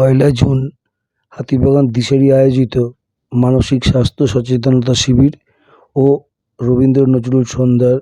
পয়লা June Hatibagan দিশারি আয়োজিত মানসিক স্বাস্থ্য সচেতনতা শিবির ও রবীন্দ্র নজরুল সন্ধ্যার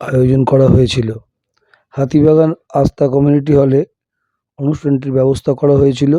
আয়োজন করা হয়েছিল। হাতিবাগান আস্থা কমিউনিটি হলে অনুষ্ঠানটির ব্যবস্থা করা হয়েছিল।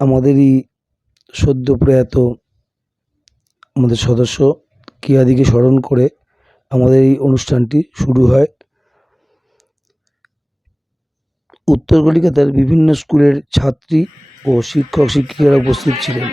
আমাদেরই সদ্য প্রয়াত আমাদের সদস্য কিয়াদিকে স্মরণ করে আমাদের এই অনুষ্ঠানটি শুরু হয়। উত্তর কলকাতার বিভিন্ন স্কুলের ছাত্রী ও শিক্ষক শিক্ষিকারা উপস্থিত ছিলেন।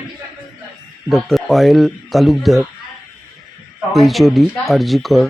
ডক্টর পায়েল তালুকদার, এইচওডি, আরজি কর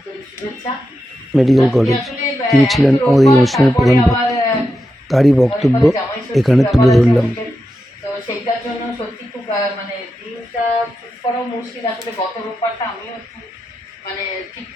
মেডিকেল কলেজ, তিনি ছিলেন আমাদের এই অনুষ্ঠানের প্রধান বক্তা। তারই বক্তব্য এখানে তুলে ধরলাম। তো সেইটার জন্য সত্যি খুব দিনটা চুপ করাও মুশকিল। আসলে গত রোববারটা আমিও একটু ঠিক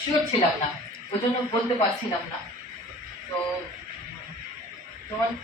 শিওর ছিলাম না, ওই জন্য বলতে পারছিলাম না। তো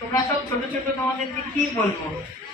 তোমরা সব ছোট ছোট, তোমাদেরকে কি বলবো,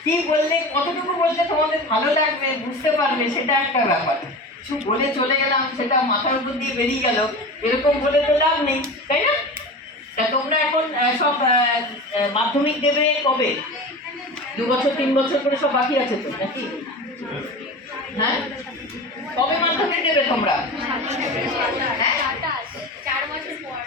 কি বললে, কতটুকু বললে তোমাদের ভালো লাগবে, বুঝতে পারবে, সেটা একটা ব্যাপার। কিছু বলে চলে গেলাম, সেটা মাথার উপর দিয়ে বেরিয়ে গেল, এরকম বলে তো লাভ নেই, তাই না? তা তোমরা এখন সব মাধ্যমিক দেবে কবে? 2 বছর 3 বছর করে সব বাকি আছে তো নাকি? হ্যাঁ, কবে মাধ্যমিক দেবে তোমরা?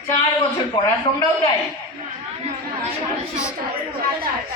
4 বছর পর। আর তোমরাও তাই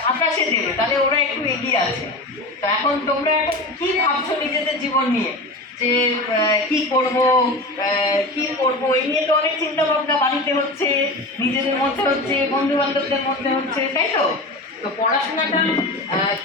28-এ দেবে, তাহলে ওরা একটু এগিয়ে আছে। তো এখন তোমরা এখন কি ভাবছো নিজেদের জীবন নিয়ে, যে কি করব এই নিয়ে তো অনেক চিন্তা ভাবনা বাড়িতে হচ্ছে, নিজেদের মধ্যে হচ্ছে, বন্ধু বান্ধবদের মধ্যে হচ্ছে, তাই তো? তো পড়াশোনাটা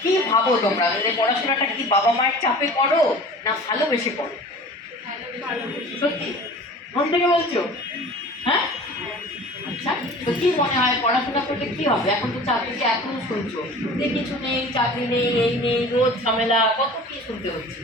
কি ভাবো তোমরা, যে পড়াশোনাটা কি বাবা মায়ের চাপে করো না ভালোবেসে করো? সত্যি মন থেকে বলছো? হ্যাঁ, আচ্ছা। তো কি মনে হয় পড়াশোনা করলে কি হবে? এখন তো চাকরিকে এত শুনছো যে কিছু নেই, চাকরি নেই, এই নেই, রোজ ঝামেলা, কত কি শুনতে হচ্ছে।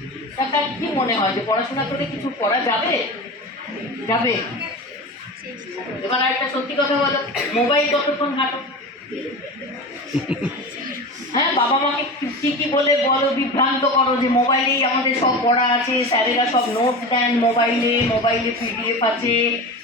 তার কি মনে হয় যে পড়াশোনা করে কিছু করা যাবে? যাবে? এবার একটা সত্যি কথা বলো, মোবাইল কতক্ষণ ঘাটো? হ্যাঁ, বাবা মাকে কি বলে বলো, বিভ্রান্ত করো যে মোবাইলেই আমাদের সব পড়া আছে, স্যারেরা সব নোট দেন মোবাইলে পিডিএফ আছে,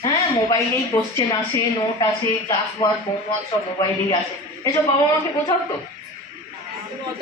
হ্যাঁ, মোবাইলেই কোশ্চেন আসে, নোট আসে, ক্লাস ওয়ার্ক, হোমওয়ার্ক সব মোবাইলেই আসে। এসব বাবা মাকে বোঝাও তো?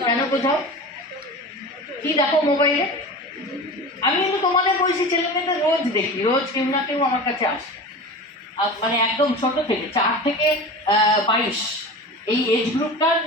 কেন বোঝাও? কি দেখো মোবাইলে? আমি কিন্তু তোমাদের বয়সী ছেলেমেয়েদের রোজ দেখি, রোজ কেউ না কেউ আমার কাছে আসে, একদম ছোট থেকে 4 থেকে 22 এই এজ গ্রুপটার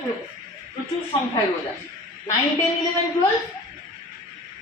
প্রচুর সংখ্যায় রোজ আছে। 9, 10, 11, 12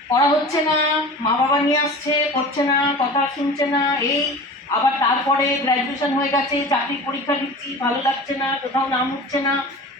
পড়া হচ্ছে না, মা বাবা নিয়ে আসছে, পড়ছে না, কথা শুনছে না, এই আবার তারপরে গ্র্যাজুয়েশন হয়ে গেছে, চাকরির পরীক্ষা দিচ্ছি, ভালো লাগছে না, কোথাও নাম উঠছে না,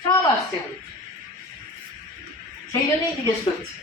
সব আসছে। সেই জন্যই জিজ্ঞেস করছি,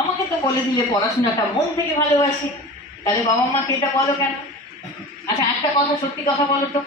আমাকে তো বলে দিলে পড়াশোনাটা মন থেকে ভালোবাসি, তাহলে বাবা মাকে এটা বলো কেন? আচ্ছা, একটা কথা, সত্যি কথা বলো তো,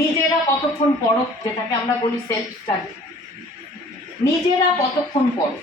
নিজেরা কতক্ষণ পড়ো, যেটাকে আমরা বলি সেলফ স্টাডি, নিজেরা কতক্ষণ পড়ো?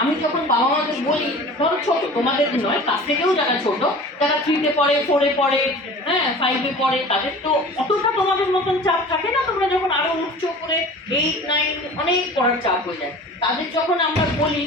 আমি যখন বাবা মাকে বলি, ধরো ছোট, তোমাদের নয়, তার থেকেও যারা ছোট, যারা 3-তে পড়ে, 4-এ পড়ে, হ্যাঁ, 5-এ পড়ে, তাদের তো অতটা তোমাদের মতন চাপ থাকে না। তোমরা যখন আরো উচ্চ করে 8, 9 অনেক পড়ার চাপ হয়ে যায়, তাদের যখন আমরা বলি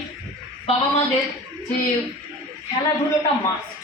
বাবা মাদের যে খেলাধুলোটা মাস্ট,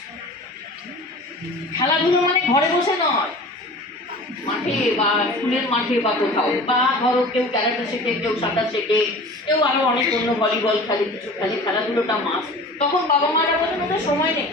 খেলাধুলো ঘরে বসে নয়, মাঠে বা স্কুলের মাঠে বা কোথাও, বা ধরো কেউ ক্যারাটে শেখে, কেউ সাঁতার শেখে, কেউ আরো অনেক অন্য ভলিবল খেলে, কিছু খেলে, খেলাধুলোটা মাস্ট। তখন বাবা মারা বলেন ওদের সময় নেই,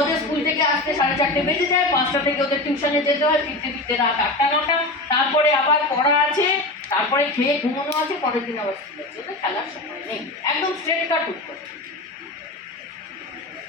ওদের স্কুল থেকে আসতে 4:30 বেজে যায়, 5টা থেকে ওদের টিউশনে যেতে হয়, ফিরতে রাত 8টা 9টা, তারপরে আবার পড়া আছে, তারপরে খেয়ে ঘুমানো আছে, পরের দিন আবার স্কুল আছে, ওদের খেলার সময় নেই। একদম স্ট্রেট কাট উত্তর।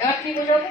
এবার কি বোঝাবো?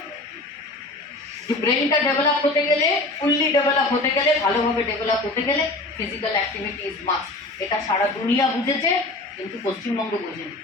যে ব্রেনটা ডেভেলপ হতে গেলে, ফুললি ডেভেলপ হতে গেলে, ভালোভাবে ডেভেলপ হতে গেলে ফিজিক্যাল অ্যাক্টিভিটি ইজ মাস্ট। এটা সারা দুনিয়া বুঝেছে, কিন্তু পশ্চিমবঙ্গ বোঝেনি।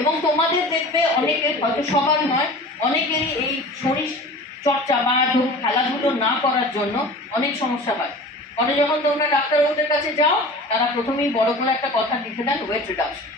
এবং তোমাদের দেখবে অনেকের, হয়তো সবার নয়, অনেকেরই এই শরীর চর্চা বা ধরুন খেলাধুলো না করার জন্য অনেক সমস্যা হয়। পরে যখন তোমরা ডাক্তারবাবুদের কাছে যাও, তারা প্রথমেই বড় করে একটা কথা লিখে দেন, ওয়েট রিডাকশন।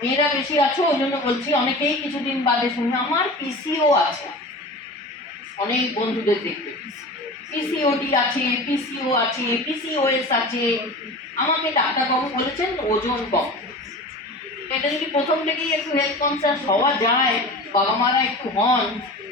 মেয়েরা বেশি আছো ওই জন্য বলছি, অনেকেই কিছুদিন বাদে শুনে আমার পিসিও আছে, অনেক বন্ধুদের দেখবে পিসিওডি আছে, পিসিও আছে, পিসিওএস আছে। আমাকে ডাক্তারবাবু বলেছেন ওজন কম। এটা যদি প্রথম থেকেই একটু হেলথ কনসাস হওয়া যায়, বাবা মারা একটু হন,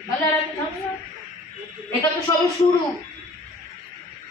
তাহলে আর একটু ঝামেলা। এটা তো সবে শুরু।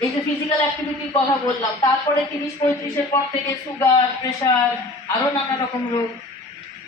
এই যে ফিজিক্যাল অ্যাক্টিভিটির কথা বললাম, তারপরে 30-35-এর পর থেকে সুগার, প্রেশার, আরো নানা রকম রোগ।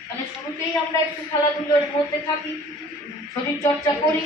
মানে শুরুতেই আমরা একটু খেলাধুলোর মধ্যে থাকি, শরীর চর্চা করি।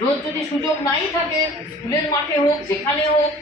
রোজ যদি সুযোগ নাই থাকে, স্কুলের মাঠে হোক, যেখানে হোক,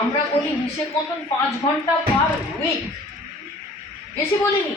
আমরা বলি হিসেব মতন 5 ঘন্টা পার উইক, বেশি বলিনি,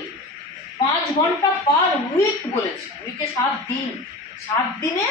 5 ঘন্টা পার উইক বলেছি। উইকে 7 দিন, 7 দিনে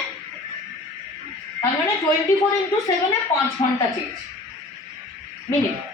তার মানে 24x7 5 ঘন্টা চেয়েছি মিনিমাম।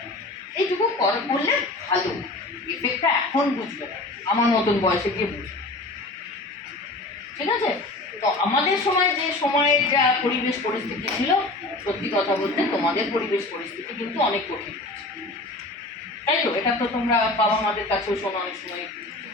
এইটুকু করলে ভালো, এফেক্টটা এখন বুঝবে না, আমার মতন বয়সে গিয়ে বুঝবে। ঠিক আছে? তো আমাদের সময় যে সময়ের যা পরিবেশ পরিস্থিতি ছিল, সত্যি কথা বলতে তোমাদের পরিবেশ পরিস্থিতি কিন্তু অনেক কঠিন, তাই তো? এটা তো তোমরা বাবা মাদের কাছেও শোনো, অনেক সময়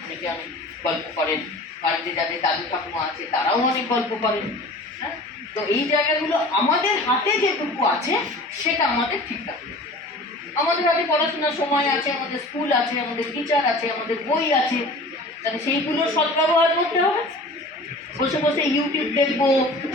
অনেকে অনেক গল্প করেন, বাড়িতে যাদের দাদু ঠাকুমা আছে তারাও অনেক গল্প করেন। হ্যাঁ, তো এই জায়গাগুলো আমাদের হাতে যেটুকু আছে সেটা আমাদের ঠিক রাখবে। আমাদের হাতে পড়াশোনার সময় আছে, আমাদের স্কুল আছে, আমাদের টিচার আছে, আমাদের বই আছে, তাহলে সেইগুলোর সদ্ব্যবহার করতে হবে। বসে বসে ইউটিউব দেখবো,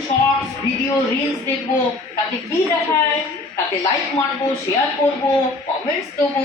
শর্টস ভিডিও রিলস দেখবো, তাতে কি দেখায়, তাতে লাইক মারবো, শেয়ার করবো, কমেন্টস দেবো,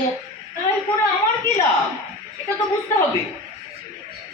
তাই করে আমার কি লাভ? এটা তো বুঝতে হবে।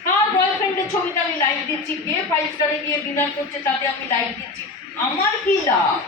কার বয়ফ্রেন্ডের ছবিতে আমি লাইক দিচ্ছি, কে 5 স্টারে গিয়ে ডিনার করছে তাতে আমি লাইক দিচ্ছি, আমার কি লাভ?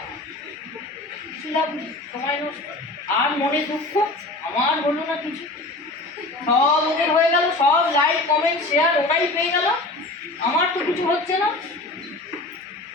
কিছু লাভ নেই, সময় নষ্ট আর মনে দুঃখ। আমার হলো না কিছু, সব ওদের হয়ে গেল, সব লাইক কমেন্ট শেয়ার ওরাই পেয়ে গেল, আমার তো কিছু হচ্ছে না।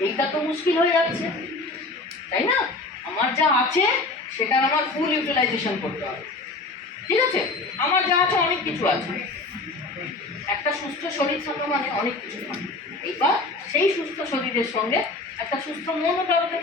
এইটা তো মুশকিল হয়ে যাচ্ছে, তাই না? আমার যা আছে সেটার আমার ফুল ইউটিলাইজেশন করতে হবে। ঠিক আছে? আমার যা আছে, অনেক কিছু আছে, একটা সুস্থ শরীর থাকা মানে অনেক কিছু থাকে। এইবার সেই সুস্থ শরীরের সঙ্গে একটা সুস্থ মনও দরকার।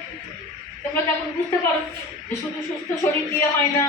তোমরা যখন বুঝতে পারো যে শুধু সুস্থ শরীর দিয়ে হয় না,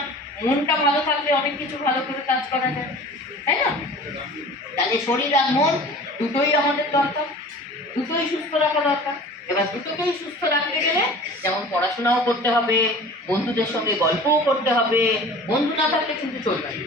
মনটা ভালো থাকলে অনেক কিছু ভালো করে কাজ করা যায়, তাই না? তাহলে শরীর আর মন দুটোই আমাদের দরকার, দুটোই সুস্থ রাখা দরকার। এবার দুটোকেই সুস্থ রাখতে গেলে যেমন পড়াশোনাও করতে হবে, বন্ধুদের সঙ্গে গল্পও করতে হবে। বন্ধু না থাকলে কিন্তু চলবে না,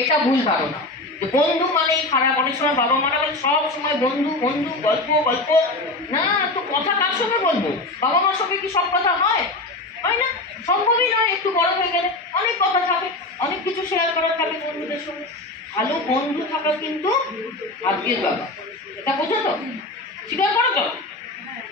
এটা ভুল ধারণা যে বন্ধু মানেই খারাপ। অনেক সময় বাবা মারা বলে সব সময় বন্ধু বন্ধু, গল্প গল্প। না, তো কথা কার সঙ্গে বলবো? বাবা মার সঙ্গে কি সব কথা হয়? হয় না, সম্ভবই নয়। একটু বড় হয়ে গেলে অনেক কথা থাকে, অনেক কিছু শেয়ার করার থাকে বন্ধুদের সঙ্গে। ভালো বন্ধু থাকা কিন্তু ভাগ্যের ব্যাপার, এটা বোঝো তো? স্বীকার করো তো?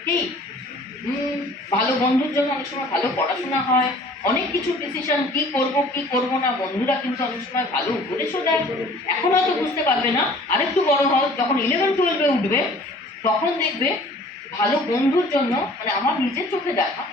কি ভালো বন্ধুর জন্য অনেক সময় ভালো পড়াশোনা হয়, অনেক কিছু ডিসিশন, কি করব না, বন্ধুরা কিন্তু অনেক সময় ভালো উপদেশও দেয়। এখন হয়তো বুঝতে পারবে না, আরেকটু বড় হও, যখন 11-12-এ উঠবে তখন দেখবে ভালো বন্ধুর জন্য, মানে আমার নিজের চোখে দেখা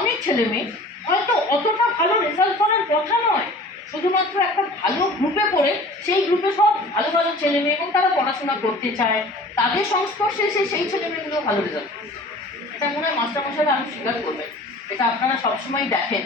অনেক ছেলে মেয়ে হয়তো অতটা ভালো রেজাল্ট করার কথা নয়, শুধুমাত্র একটা ভালো গ্রুপে পড়ে সেই গ্রুপে সব ভালো ভালো ছেলে মেয়ে এবং তারা পড়াশোনা করতে চায়, তাদের সংস্পর্শে এসে সেই ছেলে মেয়েগুলো ভালো রেজাল্ট করে। এটা মনে হয় মাস্টারমশাইরা আমি স্বীকার করবেন, এটা আপনারা সবসময় দেখেন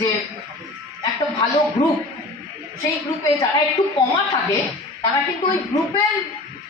যে একটা ভালো গ্রুপ, সেই গ্রুপে যারা একটু কমা থাকে তারা কিন্তু ওই গ্রুপের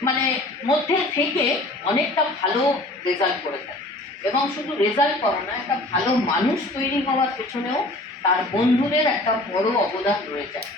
মানে মধ্যে থেকে অনেকটা ভালো রেজাল্ট করে থাকে। এবং শুধু রেজাল্ট করা না, একটা ভালো মানুষ তৈরি হওয়ার পেছনেও তার বন্ধুদের একটা বড় অবদান রয়ে যায়।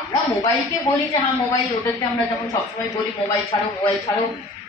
আমরা মোবাইলকে বলি যে হ্যাঁ মোবাইল, ওদেরকে আমরা যেমন সবসময় বলি মোবাইল ছাড়ো মোবাইল ছাড়ো,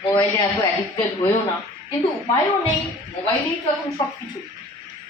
মোবাইলে এত অ্যাডিক্টেড হয়েও না, কিন্তু উপায়ও নেই, মোবাইলেই তো এখন সব কিছু,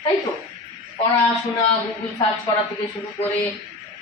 তাই তো? পড়াশোনা, গুগল সার্চ করা থেকে শুরু করে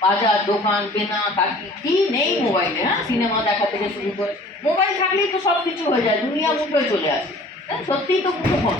বাজার দোকান কেনা কাটি কি নেই মোবাইলে, হ্যাঁ, সিনেমা দেখা থেকে শুরু করে মোবাইল থাকলেই তো সব কিছু হয়ে যায়, দুনিয়া মুঠোয় চলে আসে। হ্যাঁ, সত্যিই তো মুঠোফোন,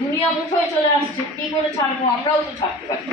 দুনিয়া মুঠোয় চলে আসছে, কি করে ছাড়বো? আমরাও তো ছাড়তে পারি।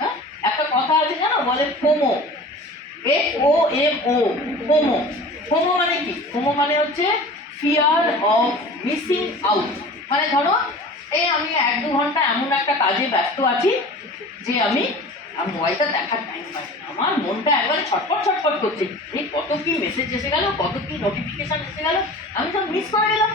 হ্যাঁ, একটা কথা আছে জানো, বলে ফোমো, FOMO, ফোমো। ফোমো মানে কি? ফোমো মানে হচ্ছে ফিয়ার অফ মিসিং আউট। মানে ধরো এই আমি 1-2 ঘন্টা এমন একটা কাজে ব্যস্ত আছি যে আমি আর মোবাইলটা দেখার টাইম পাই না, আমার মনটা একবারে ছটফট ছটফট করছে, এই কত কি মেসেজ এসে গেল, কত কি নোটিফিকেশন এসে গেল, আমি সব মিস করে গেলাম।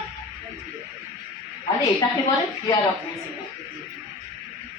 আরে এটাকে বলে ফিয়ার অফ মিসিং আউট,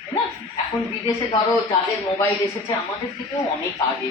তাই না? এখন বিদেশে ধরো যাদের মোবাইল এসেছে আমাদের থেকেও অনেক আগে,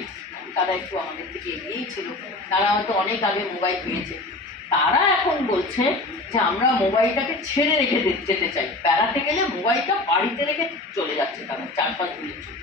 তারা একটু আমাদের থেকে এগিয়েই ছিল, তারা হয়তো অনেক আগে মোবাইল পেয়েছে, তারা এখন বলছে যে আমরা মোবাইলটাকে ছেড়ে রেখে যেতে চাই, বেড়াতে গেলে মোবাইলটা বাড়িতে রেখে চলে যাচ্ছে তারা 4-5 দিনের জন্য।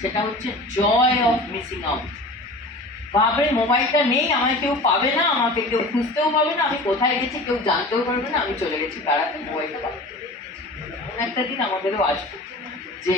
সেটা হচ্ছে জয় অফ মিসিং আউট। ভাবে মোবাইলটা নেই, আমায় কেউ পাবে না, আমাকে কেউ খুঁজতেও পাবে না, আমি কোথায় গেছি কেউ জানতেও পারবে না, আমি চলে গেছি বেড়াতে, মোবাইলটা পাবে। এমন একটা দিন আমাদেরও আসবে যে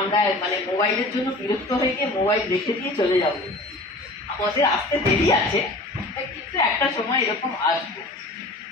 আমরা মানে মোবাইলের জন্য বিরক্ত হয়ে গিয়ে মোবাইল রেখে দিয়ে চলে যাব। আমাদের আসতে দেরি আছে, কিন্তু একটা সময় এরকম আসবে।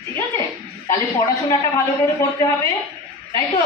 ঠিক আছে, তাহলে পড়াশোনাটা ভালো করে করতে হবে, তাই তো?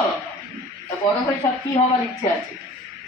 তা বড় হয়ে সব কী হবার ইচ্ছে আছে?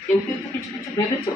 কেউ কেউ তো কিছু কিছু ভেবেছো,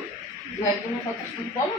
দু একজনের কথা শুরু বলো।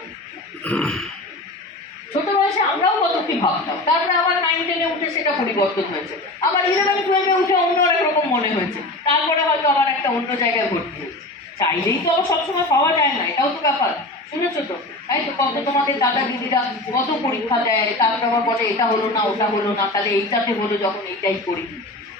ছোট বয়সে আমরাও কত কি ভাবতাম, তারপরে আবার 9-10-এ উঠে সেটা পরিবর্তন হয়েছে, আবার 11-12-এ উঠে অন্য একরকম মনে হয়েছে, তারপরে হয়তো আবার একটা অন্য জায়গায় ভর্তি হয়েছে। চাইলেই তো আবার সবসময় পাওয়া যায় না, এটাও তো ব্যাপার। শুনেছো তো, তাই তো? কত তোমাদের দাদা দিদিরা কত পরীক্ষা দেয়, তারপরে আবার বলে এটা হলো না ওটা হলো না, তাহলে এইটাতে হলো যখন এইটাই করি।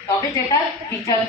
তবে যেটা টিচার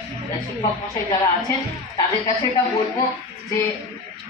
শিক্ষক মশাই যারা আছেন তাদের কাছে এটা বলবো যে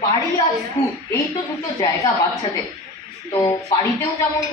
বাড়ি আর স্কুল এই তো দুটো জায়গা বাচ্চাদের। তো বাড়িতেও যেমন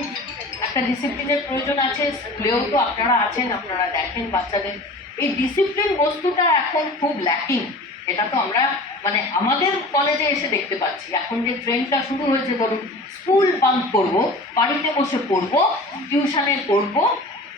একটা ডিসিপ্লিনের প্রয়োজন আছে, স্কুলেও তো আপনারা আছেন, আপনারা দেখেন বাচ্চাদের এই ডিসিপ্লিন বস্তুটা এখন খুব ল্যাকিং। এটা তো আমরা মানে আমাদের কলেজে এসে দেখতে পাচ্ছি, এখন যে ট্রেন্ডটা শুরু হয়েছে, ধরুন স্কুল বাঙ্ক করব, বাড়িতে বসে পড়বো, টিউশনে পড়বো,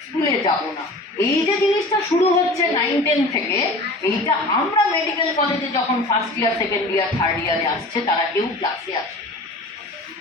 স্কুলে যাব না, এই যে জিনিসটা শুরু হচ্ছে 9-10 থেকে, এইটা আমরা মেডিকেল কলেজে যখন first year second year third ইয়ারে আসছে তারা কেউ ক্লাসে আসে।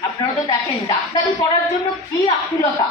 আপনারা তো দেখেন ডাক্তারি পড়ার জন্য কি আকুলতা,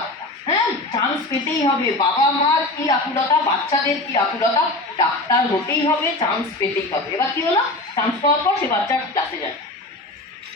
হ্যাঁ, চান্স পেতেই হবে, বাবা মার কি আকুলতা, বাচ্চাদের কি আকুলতা, ডাক্তার হতেই হবে, চান্স পেতেই হবে। এবার কি হলো, চান্স পাওয়ার পর সে বাচ্চার ক্লাসে যায়,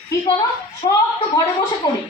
কি করো, সব তো ঘরে বসে করি,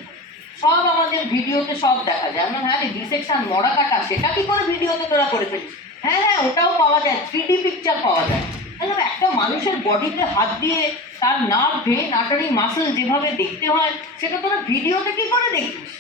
সব আমাদের ভিডিওতে সব দেখা যায়। আমরা হ্যাঁ ডিসেকশন মরা কাটা সেটা কি করে ভিডিওতে তোরা করে ফেলিস, হ্যাঁ হ্যাঁ ওটাও পাওয়া যায়, 3D পিকচার পাওয়া যায়। তাহলে একটা মানুষের বডিতে হাত দিয়ে তার নার্ভ ভেন আর্টারি মাসেল যেভাবে দেখতে হয় সেটা তোরা ভিডিওতে কি করে দেখিস।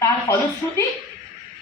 তার ফলশ্রুতি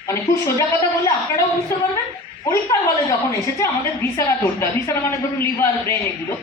মানে খুব সোজা কথা বললে আপনারাও বুঝতে পারবেন, পরীক্ষার হলে যখন এসেছে আমাদের ভিসেরা ধরতে হয়, ভিসেরা মানে ধরুন লিভার ব্রেন এগুলো,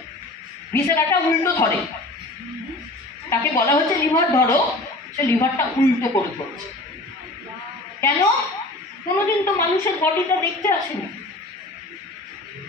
ভিসেরাটা উল্টো ধরে, তাকে বলা হচ্ছে লিভার ধরো, সে লিভারটা উল্টো করে ধরছে। কেন? কোনোদিন তো মানুষের বডিটা দেখতে আসেনি,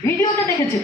ভিডিওতে দেখেছে,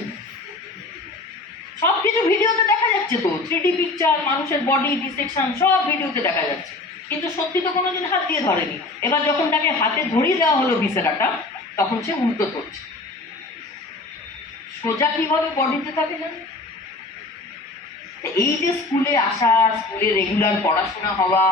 সব কিছু ভিডিওতে দেখা যাচ্ছে, তো 3D পিকচার, মানুষের বডি ডিসেকশন সব ভিডিওতে দেখা যাচ্ছে, কিন্তু সত্যি তো কোনোদিন হাত দিয়ে ধরেনি। এবার যখন তাকে হাতে ধরিয়ে দেওয়া হলো ভিসেরাটা, তখন সে উল্টো ধরছে। সোজা কিভাবে বডিতে থাকে জানেন? এই যে স্কুলে আসা, স্কুলে রেগুলার পড়াশোনা হওয়া,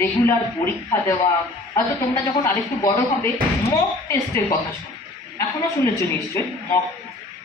রেগুলার পরীক্ষা দেওয়া, হয়তো তোমরা যখন আরেকটু বড় হবে মক টেস্টের কথা শোনো, এখনো শুনেছো নিশ্চয়ই মক,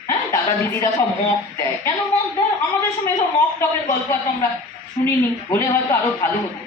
হ্যাঁ দাদা দিদিরা সব মক দেয়। কেন মক দেয়? আমাদের সময় সব মক টকের গল্প এত আমরা শুনিনি বলে হয়তো আরো ভালো হতো।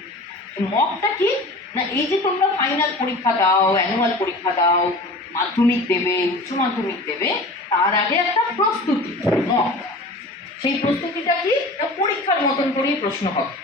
মকটা কি না, এই যে তোমরা ফাইনাল পরীক্ষা দাও, অ্যানুয়াল পরীক্ষা দাও, মাধ্যমিক দেবে, উচ্চ মাধ্যমিক দেবে, তার আগে একটা প্রস্তুতি মক। সেই প্রস্তুতিটা কি, পরীক্ষার মতন করেই প্রশ্ন হবে,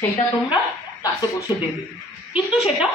সেইটা তোমরা ক্লাসে বসে দেবে, কিন্তু সেটা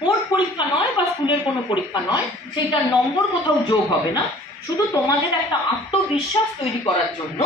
বোর্ড পরীক্ষা নয় বা স্কুলের কোনো পরীক্ষা নয়, সেইটার নম্বর কোথাও যোগ হবে না, শুধু তোমাদের একটা আত্মবিশ্বাস তৈরি করার জন্য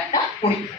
একটা পরীক্ষা।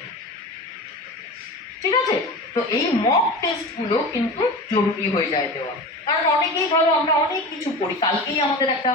ঠিক আছে, তো এই মক টেস্টগুলো কিন্তু জরুরি হয়ে যায় দেওয়া, কারণ অনেকেই ধরো আমরা অনেক কিছু পড়ি। কালকেই আমাদের একটা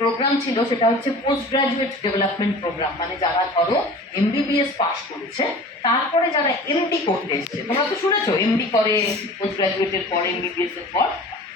প্রোগ্রাম ছিল, সেটা হচ্ছে পোস্ট গ্রাজুয়েট ডেভেলপমেন্ট প্রোগ্রাম, মানে যারা ধরো MBBS পাস করেছে তারপরে যারা MD করতে এসছে, তোমরা তো শুনেছো MD করে, পোস্ট গ্রাজুয়েটের পর MBBS এর পর,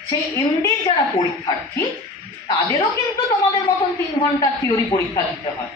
সেই MDর যারা পরীক্ষার্থী তাদেরও কিন্তু তোমাদের মতন 3 ঘন্টার থিওরি পরীক্ষা দিতে হয়,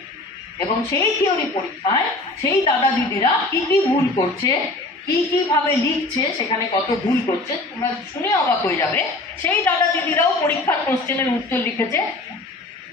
এবং সেই থিওরি পরীক্ষায় সেই দাদা দিদিরা কি কি ভুল করছে, কি কিভাবে লিখছে, সেখানে কত ভুল করছে তোমরা শুনে অবাক হয়ে যাবে। সেই দাদা দিদিরাও পরীক্ষার কোশ্চেনের উত্তর লিখেছে,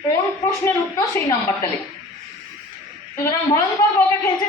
কোন প্রশ্নের উত্তর সেই নাম্বারটা লেখে, সুতরাং ভয়ঙ্কর বকা খেয়েছে।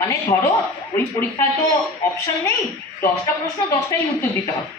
মানে ধরো ওই পরীক্ষায় তো অপশন নেই, 10টা প্রশ্ন 10টাই উত্তর দিতে হবে,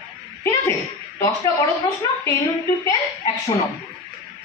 ঠিক আছে, 10টা বড় প্রশ্ন, 10 × 10 100 নম্বর,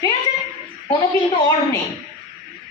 ঠিক আছে, কোনো কিন্তু অর নেই,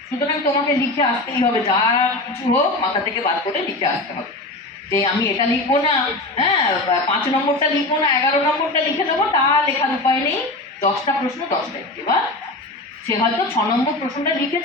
সুতরাং তোমাকে লিখে আসতেই হবে, যা কিছু হোক মাথা থেকে বার করে লিখে আসতে হবে, যে আমি এটা লিখবো না, হ্যাঁ 5 নম্বরটা লিখবো না, 11 নম্বরটা লিখে দেবো, তা লেখার উপায় নেই, 10টা প্রশ্ন 10টাই। এবার সে হয়তো 6 নম্বর প্রশ্নটা লিখে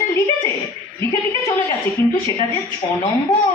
লিখে চলে গেছে, কিন্তু সেটা যে 6 নম্বর,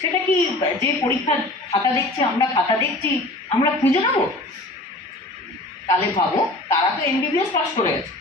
সেটা কি যে পরীক্ষার খাতা দেখছি আমরা, খাতা দেখছি আমরা খুঁজে নেবো? তাহলে ভাবো, তারা তো MBBS পাস করে গেছে,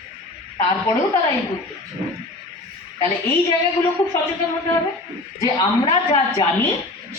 তারপরেও তারা এই ভুল করছে। তাহলে এই জায়গাগুলো খুব সচেতন হতে হবে যে আমরা যা জানি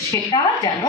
সেটা যেন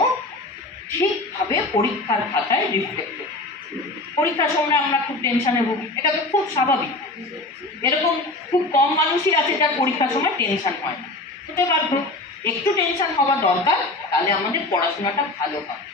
ঠিকভাবে পরীক্ষার খাতায় রিফ্লেক্ট হয়। পরীক্ষার সময় আমরা খুব টেনশনে ভুগি, এটা তো খুব স্বাভাবিক। এরকম খুব কম মানুষই আছে যার পরীক্ষার সময় টেনশন হয় না, হতে বাধ্য। একটু টেনশন হওয়া দরকার, তাহলে আমাদের পড়াশোনাটা ভালো হবে।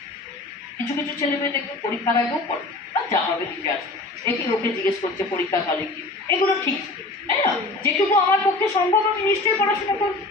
কিছু কিছু ছেলে মেয়ে দেখবে পরীক্ষার আগেও পড়ে, আর যা হবে লিখে আসবে, দেখি ওকে জিজ্ঞেস করছে পরীক্ষা হলে কি, এগুলো ঠিক, তাই না? যেটুকু আমার পক্ষে সম্ভব আমি নিশ্চয়ই পড়াশোনা করবো,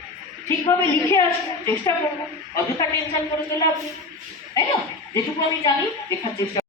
ঠিকভাবে লিখে আসবো, চেষ্টা করবো, অযথা টেনশন করে গেলে আপনি, তাই না? যেটুকু আমি জানি লেখার চেষ্টা